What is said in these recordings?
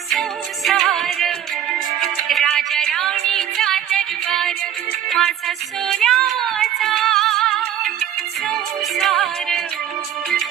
संसार राजा राणीचा दरबार माझा सोन्याचा संसार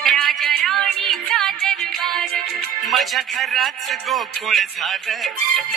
राजा राणीचा दरबार माझ्या घराच गोकुळ झालं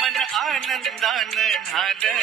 मन आनंदानं झालं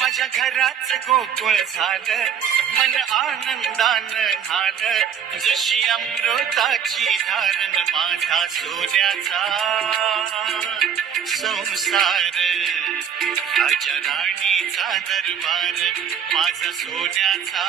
माझ्या घराच गोकुळ झालं मन आनंदानं झालं जशी अमृताची धारण माझा सोन्याचा संसार राजा राणीचा दरबार माझा सोन्याचा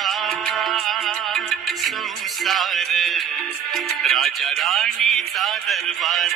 संसार राजा राणीचा दरबार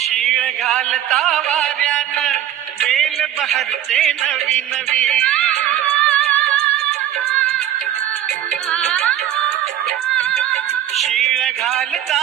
शीळ घालता वाऱ्यानं बेल बहरते नवी नवी शीळ घालता